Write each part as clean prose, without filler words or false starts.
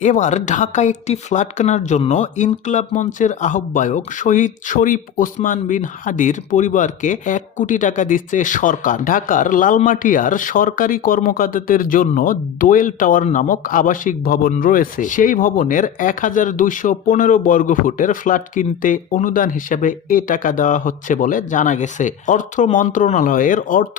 এবার ঢাকায় একটি ফ্ল্যাট কেনার জন্য ইনকিলাব মঞ্চের আহ্বায়ক শহীদ শরীফ ওসমান বিন হাদির পরিবারকে ১ কোটি টাকা দিচ্ছে সরকার। ঢাকার লালমাটিয়ার সরকারি কর্মকর্তাদের জন্য দোয়েল টাওয়ার নামক আবাসিক ভবন রয়েছে। সেই ভবনের ১,২১৫ বর্গফুটের ফ্ল্যাট কিনতে অনুদান হিসেবে এ টাকা দেওয়া হচ্ছে বলে জানা গেছে। অর্থ মন্ত্রণালয়ের অর্থ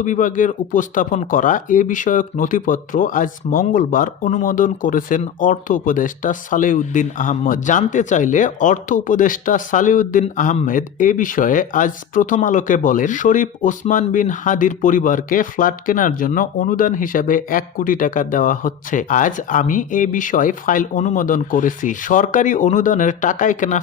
বিভাগের উপস্থাপন করা এ বিষয়ক নথিপত্র আজ মঙ্গলবার অনুমোদন করেছেন অর্থ উপদেষ্টা সালেউদ্দিন আহমেদ। জানতে চাইলে অর্থ উপদেষ্টা সালেউদ্দিন আহমেদ এ বিষয়ে আজ প্রথম আলোকে বলেন, শরীফ ওসমান বিন হাদির পরিবারকে ফ্ল্যাট কেনার জন্য অনুদান হিসেবে ১ কোটি টাকা দেওয়া হচ্ছে। আজ আমি এ বিষয়ে ফাইল অনুমোদন করেছি। সরকারি অনুদানের টাকায় কেনা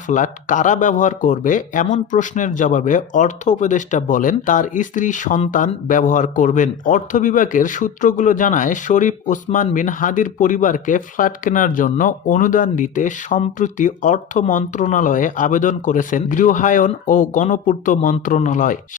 ফ্ল্যাট কারা ব্যবহার করবে এমন প্রশ্নের জবাবে অর্থ উপদেষ্টা বলেন, তার স্ত্রী সন্তান ব্যবহার করবেন। অর্থ বিভাগের সূত্রগুলো জানায়, শরীফ ওসমান বিন হাদির পরিবারকে ফ্ল্যাট কেনার জন্য অনুদান দিতে সম্প্রতি অর্থ মন্ত্রণালয়ে আবেদন করেছেন গৃহায়ন ও গণপূর্ত মন্ত্রণালয়।